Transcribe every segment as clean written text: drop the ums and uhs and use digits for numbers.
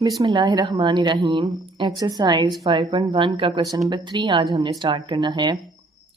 बिस्मिल्लाहिर्रहमानिर्रहीम। एक्सरसाइज 5.1 का question number 3 आज हमने स्टार्ट करना है।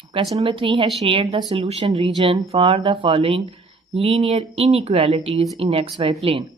क्वेश्चन नंबर 3 है share the solution region for the following linear inequalities in x y plane.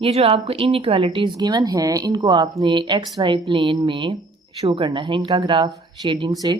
ये जो आपको इनइक्वालिटीज गिवन है इनको आपने एक्स वाई प्लेन में शो करना है, इनका ग्राफ शेडिंग से।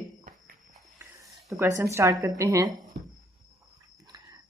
तो क्वेश्चन स्टार्ट करते हैं।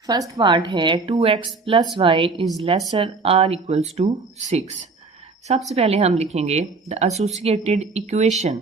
फर्स्ट पार्ट है 2x plus y is lesser or equals to 6। सबसे पहले हम लिखेंगे द एसोसिएटेड इक्वेशन।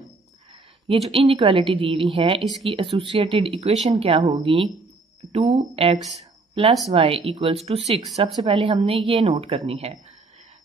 ये जो इनइक्वालिटी दी हुई है इसकी एसोसिएटेड इक्वेशन क्या होगी? 2x plus Y equals to 6। सबसे पहले हमने ये नोट करनी है।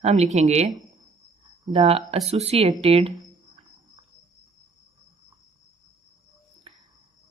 हम लिखेंगे the associated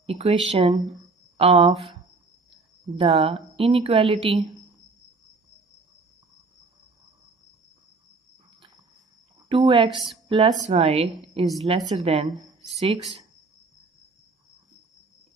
equation of the inequality 2x plus y is lesser than 6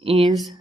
is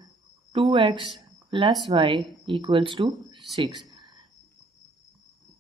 2x plus y equals to 6।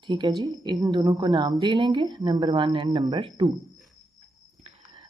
ठीक है जी, इन दोनों को नाम दे लेंगे नंबर 1 एंड नंबर 2।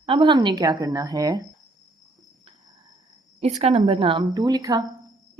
अब हमने क्या करना है, इसका नंबर नाम 2 लिखा।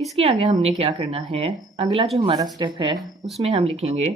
इसके आगे हमने क्या करना है, अगला जो हमारा स्टेप है उसमें हम लिखेंगे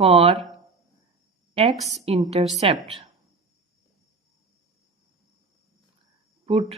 for x intercept put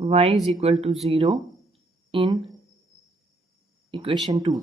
y is equal to 0 in equation 2।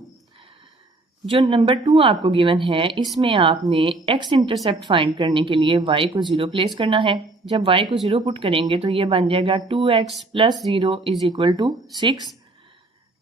जो नंबर 2 आपको गिवन है इसमें आपने x इंटरसेप्ट फाइंड करने के लिए y को 0 प्लेस करना है। जब y को 0 पुट करेंगे तो ये बन जाएगा 2x plus 0 is equal to 6।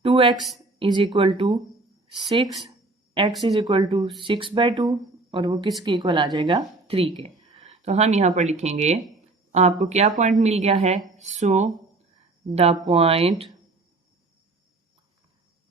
2x is equal to 6, x is equal to 6/2 और वो किसके इक्वल आ जाएगा? 3 के। तो हम यहाँ पर लिखेंगे आपको क्या पॉइंट मिल गया है। सो द पॉइंट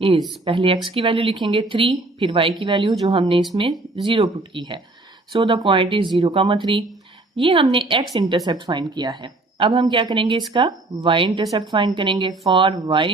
इज, पहले x की वैल्यू लिखेंगे 3, फिर y की वैल्यू जो हमने इसमें 0 पुट की है। सो द पॉइंट इज 0,3। ये हमने x इंटरसेप्ट फाइंड किया है। अब हम क्या करेंगे, इसका y इंटरसेप्ट फाइंड करेंगे। For y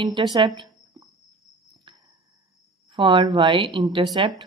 intercept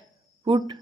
put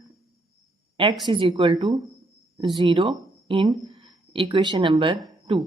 x is equal to 0 in equation number 2।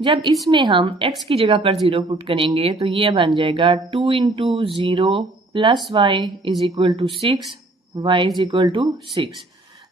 जब इसमें हम x की जगह पर 0 पुट करेंगे तो ये बन जाएगा 2 into 0 plus y is equal to 6, y is equal to 6।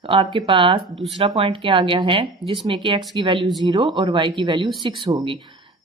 तो आपके पास दूसरा पॉइंट क्या आ गया है जिसमें कि x की वैल्यू 0 और y की वैल्यू 6 होगी।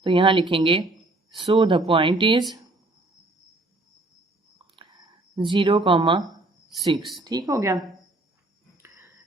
तो यहां लिखेंगे सो द पॉइंट इज 0,6। ठीक हो गया।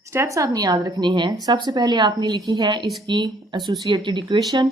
स्टेप्स आपने याद रखने हैं। सबसे पहले आपने लिखी है इसकी एसोसिएटेड इक्वेशन,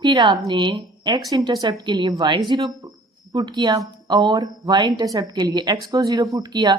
फिर आपने x इंटरसेप्ट के लिए y 0 पुट किया और y इंटरसेप्ट के लिए x को 0 पुट किया।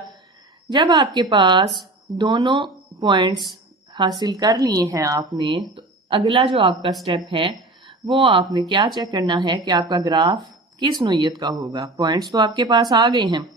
जब आपके पास दोनों पॉइंट्स हासिल कर लिए हैं आपने, तो अगला जो आपका स्टेप है वो आपने क्या चेक करना है कि आपका ग्राफ किस नोयत का होगा। पॉइंट्स तो आपके पास आ गए हैं।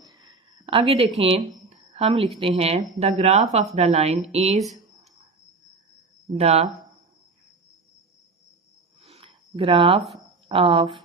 आगे देखें, हम लिखते हैं the graph of the line is the graph of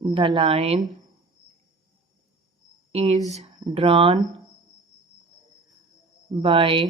the line is drawn bye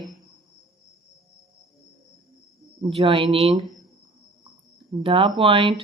joining the point.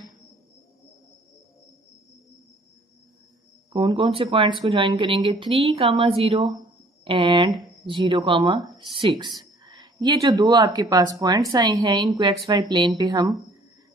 कौन कौन से पॉइंट्स को ज्वाइन करेंगे? 3,0 एंड 0,6। ये जो दो आपके पास पॉइंट्स आए हैं इनको एक्स वाई प्लेन पे हम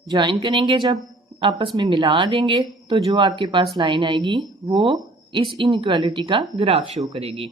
ज्वाइन करेंगे। जब आपस में मिला देंगे तो जो आपके पास लाइन आएगी वो इस इनइक्वालिटी का ग्राफ शो करेगी।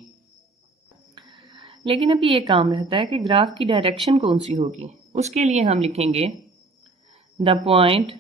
लेकिन अभी ये काम रहता है कि ग्राफ की डायरेक्शन कौन सी होगी। उसके लिए हम लिखेंगे द पॉइंट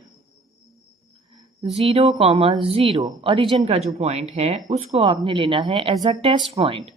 0,0 ओरिजिन का जो पॉइंट है उसको आपने लेना है एज अ टेस्ट पॉइंट।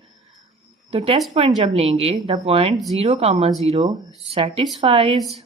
तो टेस्ट पॉइंट जब लेंगे the point 0,0 satisfies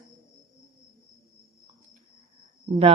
the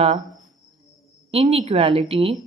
inequality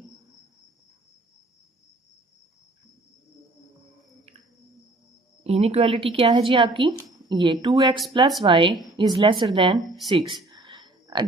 क्या है जी आपकी? ये 2x plus y is lesser than 6।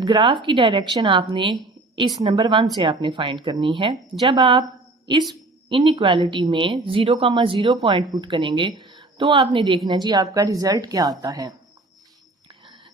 Graph की डायरेक्शन आपने इस नंबर 1 से आपने फाइंड करनी है। जब आप इस इनइक्वालिटी में 0,0 पॉइंट पुट करेंगे तो आपने देखना जी आपका रिजल्ट क्या आता है।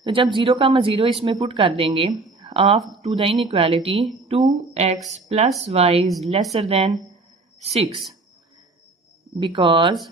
तो जब 0,0 इसमें पुट कर देंगे of to the inequality 2x + y is lesser than 6, because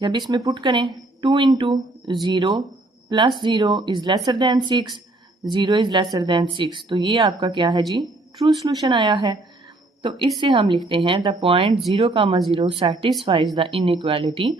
जब इसमें पुट करें 2 × 0 + 0 is lesser than 6, 0 is lesser than 6, तो ये आपका क्या है जी, ट्रू सोल्यूशन आया है। तो इससे हम लिखते हैं the point 0,0 satisfies the inequality.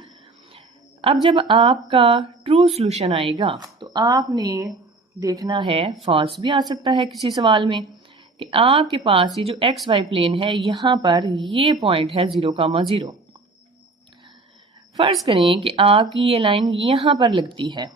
अब जब आपका ट्रू सोल्यूशन आएगा तो आपने देखना है, फॉल्स भी आ सकता है किसी सवाल में, कि आपके पास ये जो एक्स वाई प्लेन है यहाँ पर ये पॉइंट है 0,0। फर्ज करें कि आपकी ये लाइन यहाँ पर लगती है,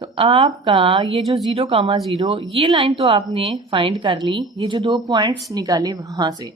तो आपका ये जो 0,0 ये लाइन तो आपने फाइंड कर ली, ये जो 2 पॉइंट्स निकाले वहां से।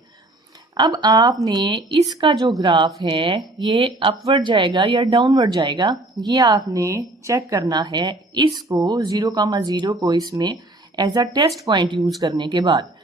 अब आपने इसका जो ग्राफ है ये अपवर्ड जाएगा या डाउनवर्ड जाएगा, ये आपने चेक करना है। इसको 0,0 को इसमें as a test point use करने के बाद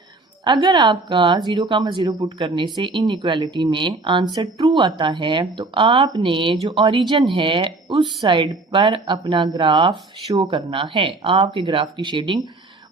अगर आपका 0,0 पुट करने से इनइक्वालिटी में आंसर ट्रू आता है तो आपने जो ओरिजिन है उस साइड पर अपना ग्राफ शो करना है। आपके ग्राफ की शेडिंग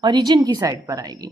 ओरिजिन की साइड पर आएगी।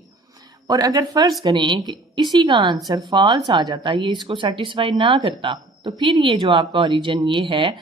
और अगर फर्ज करें कि इसी का आंसर फॉल्स आ जाता, ये इसको सेटिस्फाई ना करता, तो फिर ये जो आपका ओरिजिन ये है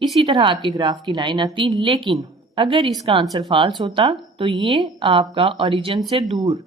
इसी तरह आपके ग्राफ की लाइन आती। लेकिन अगर इसका आंसर फॉल्स होता तो ये आपका ओरिजिन से दूर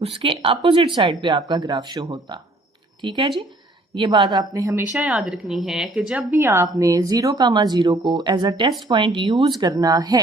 उसके अपोजिट साइड पे आपका ग्राफ शो होता। ठीक है जी, ये बात आपने हमेशा याद रखनी है कि जब भी आपने 0,0 को as a test point use करना है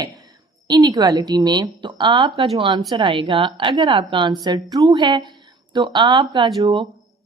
इनइक्वालिटी में, तो आपका जो आंसर आएगा, अगर आपका आंसर ट्रू है तो आपका जो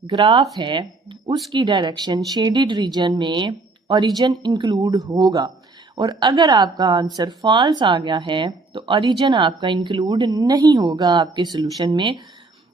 ग्राफ है उसकी डायरेक्शन शेडेड रीजन में ओरिजिन इंक्लूड होगा। और अगर आपका आंसर फॉल्स आ गया है तो ओरिजिन आपका इंक्लूड नहीं होगा आपके सोल्यूशन में,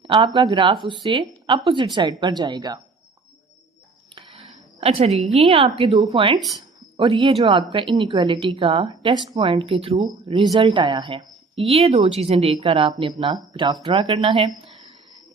आपका ग्राफ उससे अपोजिट साइड पर जाएगा। अच्छा जी, ये आपके 2 पॉइंट्स और ये जो आपका इनइक्वालिटी का टेस्ट पॉइंट के थ्रू रिजल्ट आया है, ये 2 चीजें देखकर आपने अपना ग्राफ ड्रा करना है।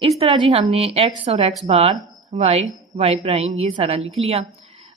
इस तरह जी हमने x और x बार, y, y प्राइम ये सारा लिख लिया।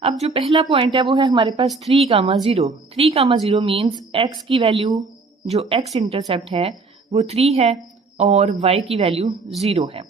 अब जो पहला पॉइंट है वो है हमारे पास 3,0। 3,0 मीन्स x की वैल्यू जो x इंटरसेप्ट है वो 3 है और y की वैल्यू 0 है।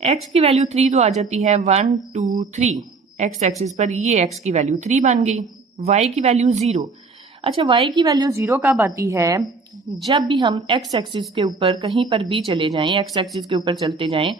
x की वैल्यू 3 तो आ जाती है 1 2 3, x एक्सिस पर ये x की वैल्यू 3 बन गई, y की वैल्यू 0। अच्छा, y की वैल्यू 0 कब आती है? जब भी हम x एक्सिस के ऊपर कहीं पर भी चले जाएं, x एक्सिस के ऊपर चलते जाएं,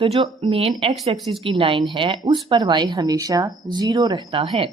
तो जो मेन x एक्सिस की लाइन है उस पर y हमेशा 0 रहता है।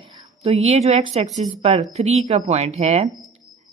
तो ये जो x एक्सिस पर 3 का पॉइंट है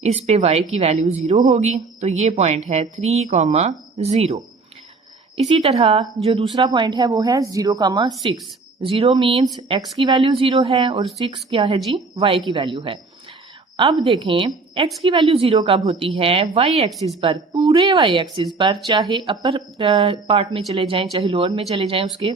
इस पे y की वैल्यू 0 होगी, तो ये पॉइंट है 3,0। इसी तरह जो दूसरा पॉइंट है वो है 0,6। 0 मीन्स x की वैल्यू 0 है और 6 क्या है जी, y की वैल्यू है। अब देखें x की वैल्यू 0 कब होती है? y एक्सिस पर, पूरे y एक्सिस पर, चाहे अपर पार्ट में चले जाएं चाहे लोअर में चले जाएं, उसके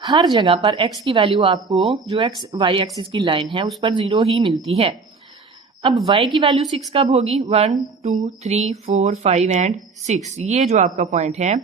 हर जगह पर x की वैल्यू आपको जो x y एक्सिस की लाइन है उस पर 0 ही मिलती है। अब y की वैल्यू 6 कब होगी? 1 2 3 4 5 एंड 6, ये जो आपका पॉइंट है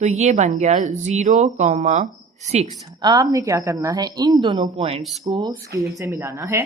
तो ये बन गया 0,6। आपने क्या करना है, इन दोनों पॉइंट्स को स्केल से मिलाना है।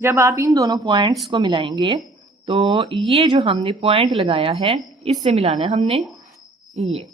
जब आप इन दोनों पॉइंट्स को मिलाएंगे तो ये जो हमने पॉइंट लगाया है इससे मिलाना है हमने, ये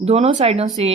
दोनों साइडों से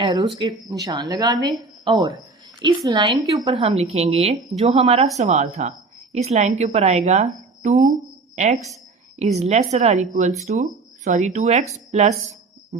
एरोज के निशान लगा दें और इस लाइन के ऊपर हम लिखेंगे जो हमारा सवाल था। इस लाइन के ऊपर आएगा 2x is lesser or equals to 2x plus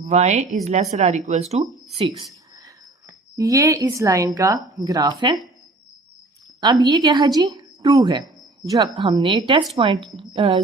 y is lesser or equals to 6। ये इस लाइन का ग्राफ है। अब ये क्या है जी, ट्रू है। जब हमने टेस्ट पॉइंट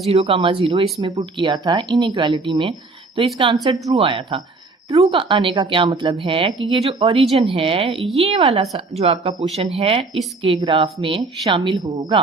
0,0 इसमें पुट किया था इनइक्वालिटी में, तो इसका आंसर ट्रू आया था। ट्रू का आने का क्या मतलब है कि ये जो ओरिजिन है ये वाला जो आपका पोर्शन है इसके ग्राफ में शामिल होगा।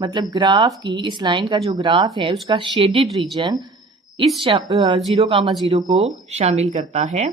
मतलब ग्राफ की इस लाइन का जो ग्राफ है उसका शेडेड रीजन इस 0,0 को शामिल करता है,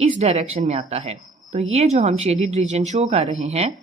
इस डायरेक्शन में आता है। तो ये जो हम शेडेड रीजन शो कर रहे हैं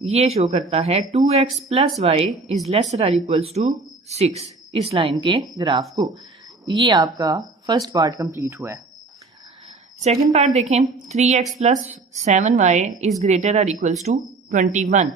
ये शो करता है 2x plus y is lesser or equals to 6, इस लाइन के ग्राफ को। ये आपका फर्स्ट पार्ट कंप्लीट हुआ है। सेकेंड पार्ट देखें, 3x plus 7y is greater और इक्वल्स टू 21।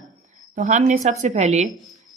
तो हमने सबसे पहले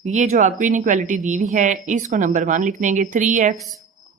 ये जो आपको इनइक्वालिटी दी हुई है इसको नंबर 1 लिख देंगे। 3x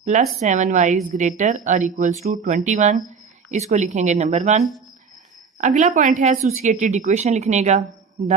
plus 7y is greater और इक्वल्स टू 21, इसको लिखेंगे नंबर 1। अगला पॉइंट है एसोसिएटेड इक्वेशन लिखने का। The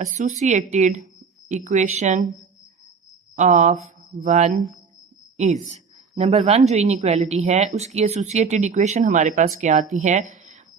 associated equation of 1 is, number 1 जो इनइक्वालिटी है उसकी एसोसिएटेड इक्वेशन हमारे पास क्या आती है,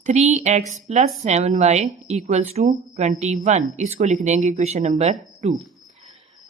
3x plus 7y equals to 21, इसको लिख देंगे इक्वेशन नंबर 2।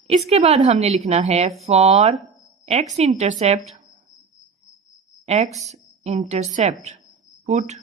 इसके बाद हमने लिखना है for x intercept put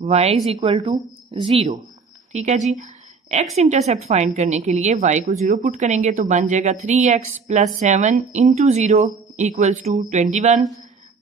y is equal to 0। ठीक है जी, x इंटरसेप्ट फाइंड करने के लिए y को 0 पुट करेंगे तो बन जाएगा 3x plus 7 into 0 equals to 21।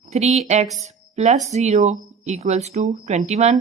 3x plus 0 equals to 21।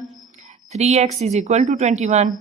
3x is equal to 21,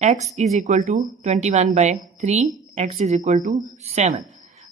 x is equal to 21 by 3, x is equal to 7।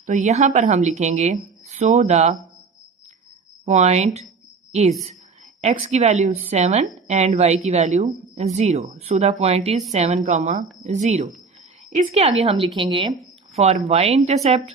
तो यहां पर हम लिखेंगे so the point is, x की वैल्यू 7 एंड y की value 0, so the point is 7, 0। इसके आगे हम लिखेंगे for y intercept,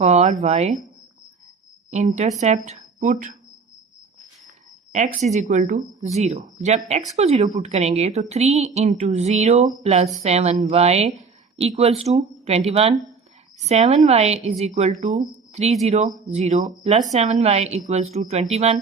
for y intercept put x is equal to 0। जब x को 0 पुट करेंगे तो 3 into 0 plus 7y equals to 21। 7y is equal to 300 plus 7y equals to 21।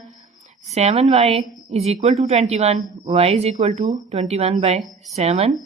7y is equal to 21, y is equal to 21 by 7,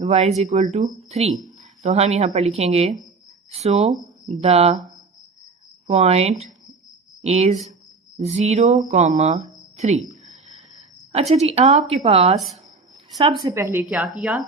y is equal to 3। तो हम यहाँ पर लिखेंगे so the point is 0,3। अच्छा जी, आपके पास सबसे पहले क्या किया,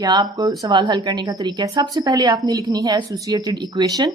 क्या आपको सवाल हल करने का तरीका है, सबसे पहले आपने लिखनी है एसोसिएटेड इक्वेशन,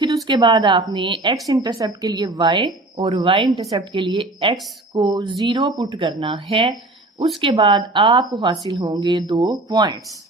फिर उसके बाद आपने x इंटरसेप्ट के लिए y और y इंटरसेप्ट के लिए x को 0 पुट करना है। उसके बाद आपको हासिल होंगे 2 पॉइंट्स।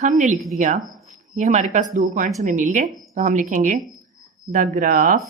हमने लिख दिया, ये हमारे पास 2 पॉइंट्स हमें मिल गए, तो हम लिखेंगे the graph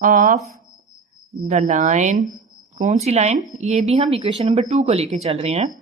of the line, कौन सी लाइन, ये भी हम इक्वेशन नंबर 2 को लेके चल रहे हैं।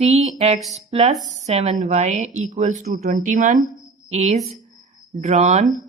3x plus 7y equals to 21 is drawn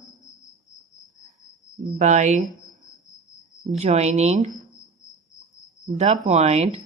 by joining the point,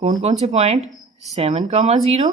कौन कौन से पॉइंट, 7,0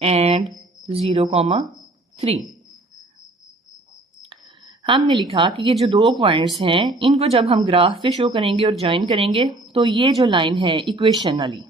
एंड 0,3। हमने लिखा कि ये जो 2 पॉइंट्स हैं इनको जब हम ग्राफ पे शो करेंगे और ज्वाइन करेंगे तो ये जो लाइन है इक्वेशन वाली,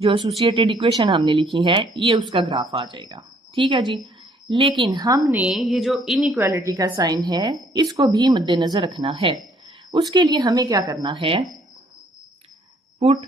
जो एसोसिएटेड इक्वेशन हमने लिखी है, ये उसका ग्राफ आ जाएगा। ठीक है जी, लेकिन हमने ये जो इनइक्वालिटी का साइन है इसको भी मद्देनजर रखना है। उसके लिए हमें क्या करना है, put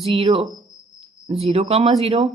0,0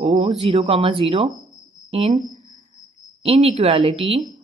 O 0,0 in inequality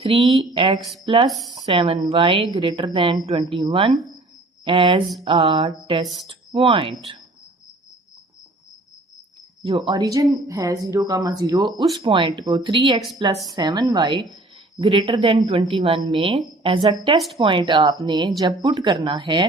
3x plus 7y greater than 21 as a test point। जो ओरिजिन है 0,0 उस पॉइंट को 3x plus 7y greater than 21 में एज अ टेस्ट पॉइंट आपने जब पुट करना है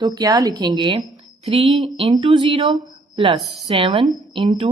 तो क्या लिखेंगे, 3 into 0 plus 7 into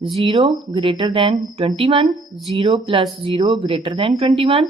0 greater than 21, 0 plus 0 greater than 21,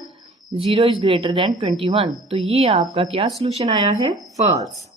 0 is greater than 21। तो ये आपका क्या सोल्यूशन आया है, फॉल्स।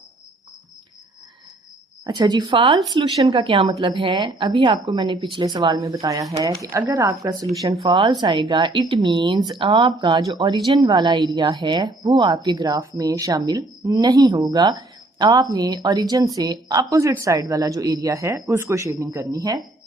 अच्छा जी, फॉल्स सोल्यूशन का क्या मतलब है, अभी आपको मैंने पिछले सवाल में बताया है कि अगर आपका सोल्यूशन फॉल्स आएगा इट मींस आपका जो ओरिजिन वाला एरिया है वो आपके ग्राफ में शामिल नहीं होगा। आपने ओरिजिन से अपोजिट साइड वाला जो एरिया है उसको शेडिंग करनी है।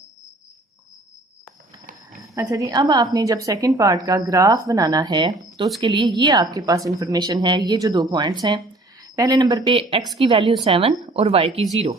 अच्छा जी, अब आपने जब सेकंड पार्ट का ग्राफ बनाना है तो उसके लिए ये आपके पास इंफॉर्मेशन है, ये जो 2 पॉइंट्स हैं, पहले नंबर पे x की वैल्यू 7 और y की 0।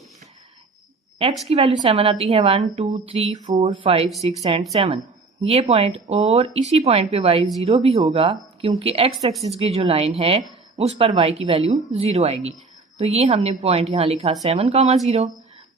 x की वैल्यू 7 आती है 1 2 3 4 5 6 एंड 7 ये पॉइंट, और इसी पॉइंट पे y 0 भी होगा क्योंकि x एक्सिस की जो लाइन है उस पर y की वैल्यू 0 आएगी। तो ये हमने पॉइंट यहाँ लिखा 7,0।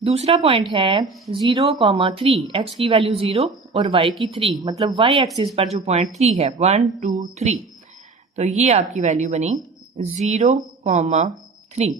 दूसरा पॉइंट है 0,3, x की वैल्यू 0 और y की 3, मतलब y एक्सिस पर जो पॉइंट 3 है 1 2 3, तो ये आपकी वैल्यू बनी 0,3।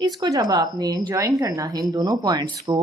इसको जब आपने ज्वाइन करना है इन दोनों पॉइंट्स को,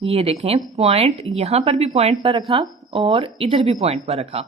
ये देखें पॉइंट यहां पर भी पॉइंट पर रखा और इधर भी पॉइंट पर रखा,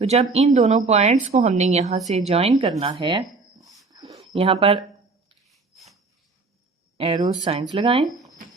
तो जब इन दोनों पॉइंट्स को हमने यहां से ज्वाइन करना है, यहां पर एरो साइंस लगाएं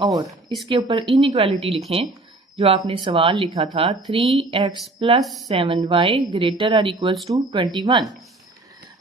और इसके ऊपर इनइक्वालिटी लिखें जो आपने सवाल लिखा था 3x + 7y ग्रेटर और इक्वल्स टू 21।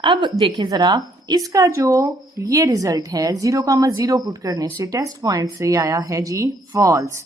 अब देखें जरा इसका जो ये रिजल्ट है 0,0 पुट करने से टेस्ट पॉइंट से आया है जी फॉल्स।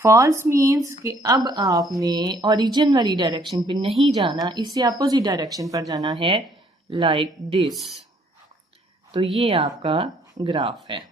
फॉल्स मीन्स कि अब आपने ओरिजिन वाली डायरेक्शन पे नहीं जाना, इससे अपोजिट डायरेक्शन पर जाना है, लाइक दिस। तो ये आपका ग्राफ है।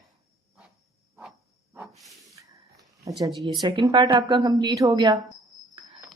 अच्छा जी, ये सेकंड पार्ट आपका कंप्लीट हो गया।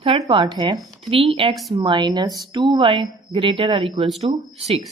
थर्ड पार्ट है 3x - 2y ग्रेटर और इक्वल्स टू 6।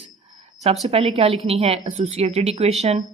सबसे पहले क्या लिखनी है? Associated equation.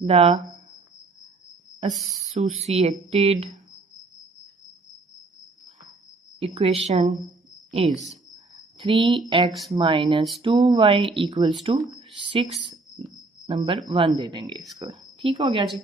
The associated equation is 3x - 2y equals to 6। Number 1 दे देंगे इसको। ठीक हो गया जी।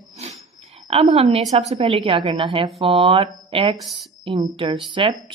अब हमने सबसे पहले क्या करना है, for x intercept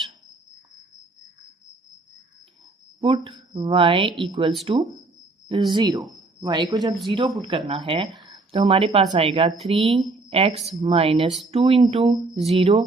put y equals to 0। y को जब 0 पुट करना है तो हमारे पास आएगा 3x - 2 into 0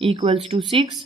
equals to 6,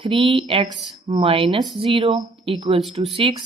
3x - 0 equals to 6,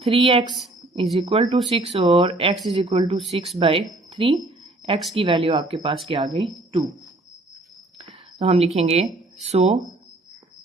3x is equal to 6 और x is equal to 6/3। x की वैल्यू आपके पास क्या आ गई? 2। तो हम लिखेंगे सो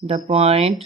द पॉइंट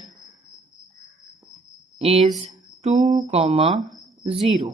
इज 2,0।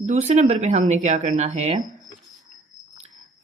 दूसरे नंबर पे हमने क्या करना है,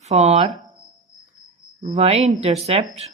for y intercept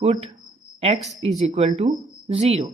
put x is equal to 0।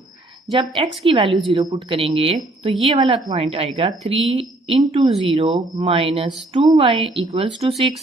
जब x की वैल्यू 0 पुट करेंगे तो ये वाला पॉइंट आएगा 3 × 0 - 2y equals to 6,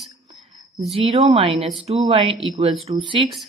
0 - 2y equals to 6,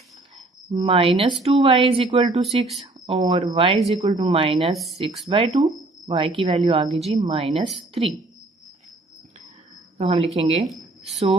-2y is equal to 6 और y is equal to -6/2। y की वैल्यू आ गई जी -3। तो हम लिखेंगे सो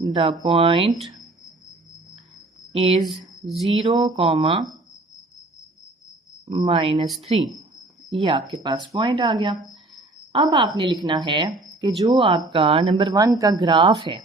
द पॉइंट इज 0, -3। ये आपके पास पॉइंट आ गया। अब आपने लिखना है कि जो आपका नंबर 1 का ग्राफ है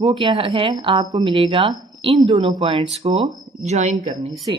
वो क्या है, आपको मिलेगा इन दोनों पॉइंट्स को ज्वाइन करने से।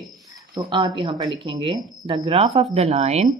तो आप यहां पर लिखेंगे the graph of the line,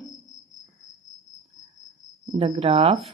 the graph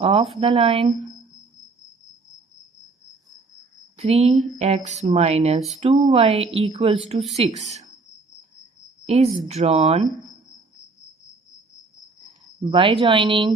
of the line 3x - 2y equals to 6 is drawn by joining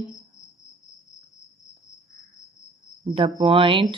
the point,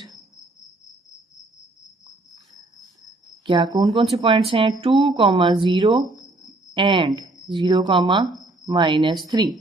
क्या कौन कौन से पॉइंट्स हैं, 2,0 एंड 0, -3।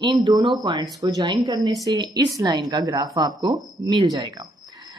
इन दोनों पॉइंट्स को ज्वाइन करने से इस लाइन का ग्राफ आपको मिल जाएगा।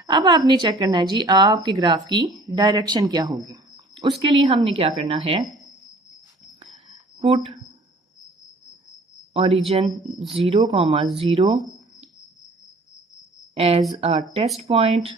अब आपने चेक करना है जी आपके ग्राफ की डायरेक्शन क्या होगी। उसके लिए हमने क्या करना है, put origin 0,0 as a test point,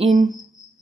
in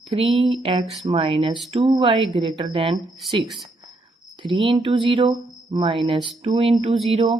3x - 2y greater than 6, 3 × 0 - 2 × 0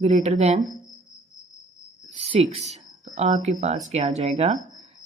greater than 6। तो आपके पास क्या आ जाएगा,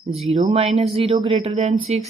0 - 0 greater than 6,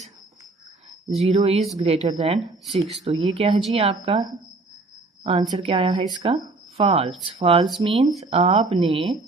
0 is greater than 6। तो ये क्या है जी, आपका आंसर क्या आया है इसका, फॉल्स। फॉल्स मीन्स आपने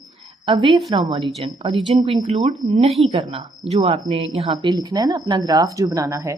अवे फ्रॉम ओरिजिन, ओरिजिन को इंक्लूड नहीं करना। जो आपने यहाँ पे लिखना है ना, अपना ग्राफ जो बनाना है,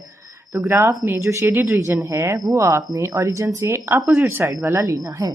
तो ग्राफ में जो शेडेड रीजन है वो आपने ओरिजिन से अपोजिट साइड वाला लेना है।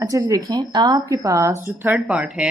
अच्छा जी, देखें आपके पास जो थर्ड पार्ट है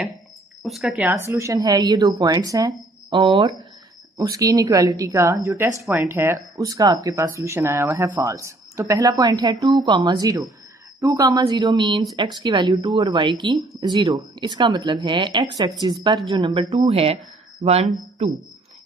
उसका क्या सोल्यूशन है। ये 2 पॉइंट्स हैं और उसकी इनइक्वालिटी का जो टेस्ट पॉइंट है उसका आपके पास सोल्यूशन आया हुआ है फॉल्स। तो पहला पॉइंट है 2,0। 2,0 मीन्स x की वैल्यू 2 और y की 0। इसका मतलब है x एक्सिस पर जो नंबर 2 है 1 2,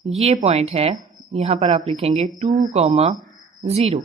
ये पॉइंट है, यहाँ पर आप लिखेंगे 2,0।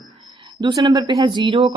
दूसरे नंबर पे है 0,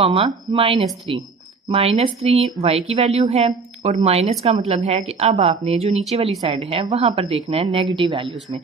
-3। -3 y की वैल्यू है और माइनस का मतलब है कि अब आपने जो नीचे वाली साइड है वहां पर देखना है नेगेटिव वैल्यूज में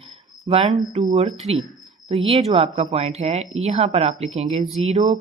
1 2 और 3। तो ये जो आपका पॉइंट है यहाँ पर आप लिखेंगे 0,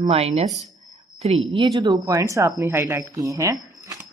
-3। ये जो दो पॉइंट्स आपने हाईलाइट किए हैं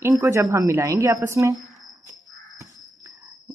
इनको जब हम मिलाएंगे आपस में,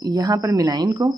यहाँ पर मिलाएं इनको,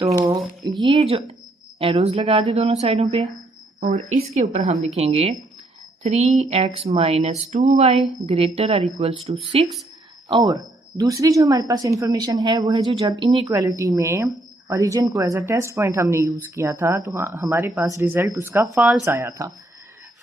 तो ये जो एरोज लगा दे दोनों साइडों पे और इसके ऊपर हम लिखेंगे 3x - 2y ग्रेटर और इक्वल्स टू 6। और दूसरी जो हमारे पास इंफॉर्मेशन है वो है जो जब इनइक्वालिटी में ओरिजिन को एज अ टेस्ट पॉइंट हमने यूज किया था तो हमारे पास रिजल्ट उसका फॉल्स आया था।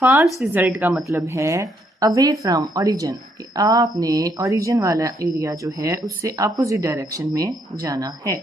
फॉल्स रिजल्ट का मतलब है अवे फ्रॉम ओरिजिन, कि आपने ओरिजिन वाला एरिया जो है उससे अपोजिट डायरेक्शन में जाना है।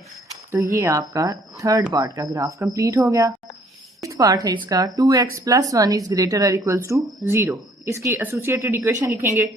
तो ये आपका थर्ड पार्ट का ग्राफ कंप्लीट हो गया। नेक्स्ट पार्ट है इसका 2x + 1 इज ग्रेटर और इक्वल्स टू 0। इसकी एसोसिएटेड इक्वेशन लिखेंगे।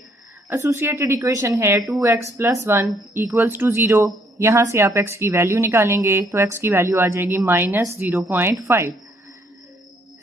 एसोसिएटेड इक्वेशन है 2x + 1 इक्वल्स टू 0। यहां से आप x की वैल्यू निकालेंगे तो x की वैल्यू आ जाएगी -0.5।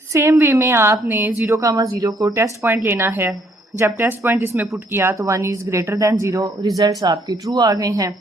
सेम वे में आपने 0,0 को टेस्ट पॉइंट लेना है। जब टेस्ट पॉइंट इसमें पुट किया तो 1 इज ग्रेटर देन 0, रिजल्ट्स आपके ट्रू आ गए हैं।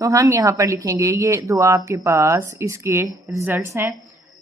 तो हम यहाँ पर लिखेंगे ये दो आपके पास इसके रिजल्ट्स हैं।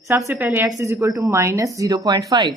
सबसे पहले x इज इक्वल टू -0.5,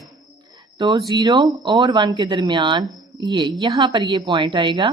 तो 0 और 1 के दरमियान ये यहाँ पर ये पॉइंट आएगा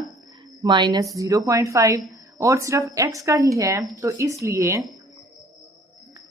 -0.5 और सिर्फ x का ही है तो इसलिए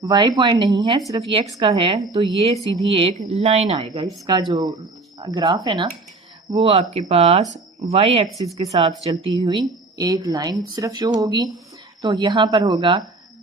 y पॉइंट नहीं है, सिर्फ ये x का है तो ये सीधी एक लाइन आएगा। इसका जो ग्राफ है ना वो आपके पास y एक्सिस के साथ चलती हुई एक लाइन सिर्फ शो होगी। तो यहाँ पर होगा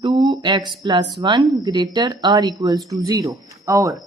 2x + 1 ग्रेटर और इक्वल्स टू 0 और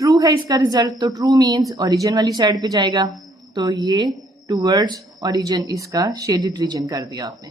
ट्रू है इसका रिजल्ट, तो ट्रू मीन्स ओरिजिन वाली साइड पे जाएगा। तो ये टूवर्ड्स ओरिजिन इसका शेडेड रीजन कर दिया आपने।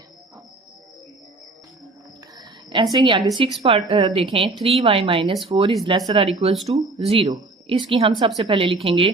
ऐसे ही आगे 6 पार्ट देखें। 3y - 4 इज लेसर और इक्वल्स टू 0। इसकी हम सबसे पहले लिखेंगे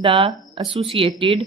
the associated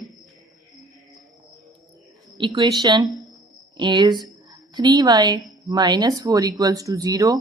equation is 3y - 4 equals to 0।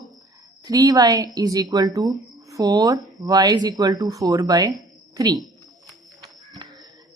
3y is equal to 4, y is equal to 4/3।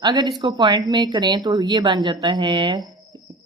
अगर इसको पॉइंट में करें तो ये बन जाता है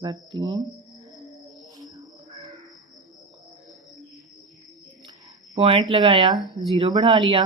3 पॉइंट लगाया, 0 बढ़ा लिया,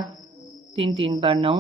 3 3 बार 9,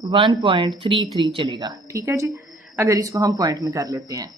1.33 चलेगा। ठीक है जी, अगर इसको हम पॉइंट में कर लेते हैं।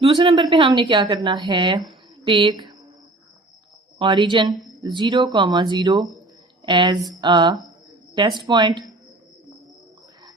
दूसरे नंबर पे हमने क्या करना है, take origin 0,0 as a test point.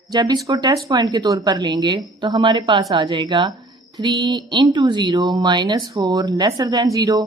जब इसको टेस्ट पॉइंट के तौर पर लेंगे तो हमारे पास आ जाएगा 3 × 0 - 4 lesser than 0,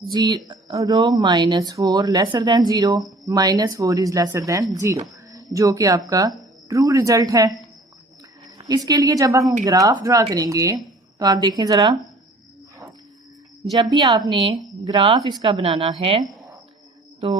0 - 4 lesser than 0, -4 is lesser then 0, जो कि आपका ट्रू रिजल्ट है। इसके लिए जब हम ग्राफ ड्रा करेंगे तो आप देखें जरा, जब भी आपने ग्राफ इसका बनाना है तो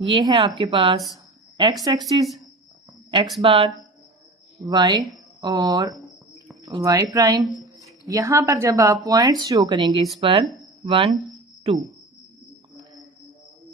ये है आपके पास x एक्सिस, x बार, y और y प्राइम। यहां पर जब आप पॉइंट्स शो करेंगे इस पर 1 2,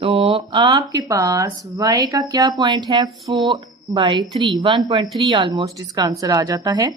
तो आपके पास y का क्या पॉइंट है 4/3, 1.3 ऑलमोस्ट इसका आंसर आ जाता है।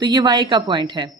तो ये y का पॉइंट है,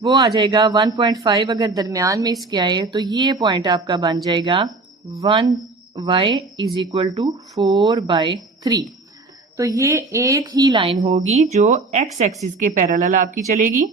वो आ जाएगा 1.5। अगर दरमियान में इसके आए तो ये पॉइंट आपका बन जाएगा 1y इज इक्वल टू 4/3। तो ये एक ही लाइन होगी जो x एक्सिस के पैरेलल आपकी चलेगी।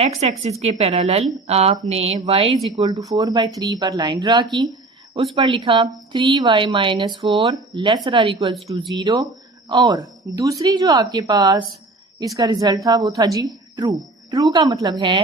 x एक्सिस के पैरेलल आपने y इज इक्वल टू 4/3 पर लाइन ड्रा की, उस पर लिखा 3y - 4 लेसर और इक्वल्स टू 0 और दूसरी जो आपके पास इसका रिजल्ट था वो था जी ट्रू। ट्रू का मतलब है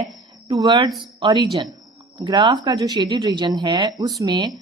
टूवर्ड्स ओरिजिन। ग्राफ का जो शेडेड रीजन है उसमें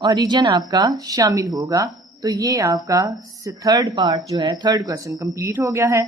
ओरिजिन आपका शामिल होगा। तो ये आपका थर्ड पार्ट जो है, थर्ड क्वेश्चन कंप्लीट हो गया है।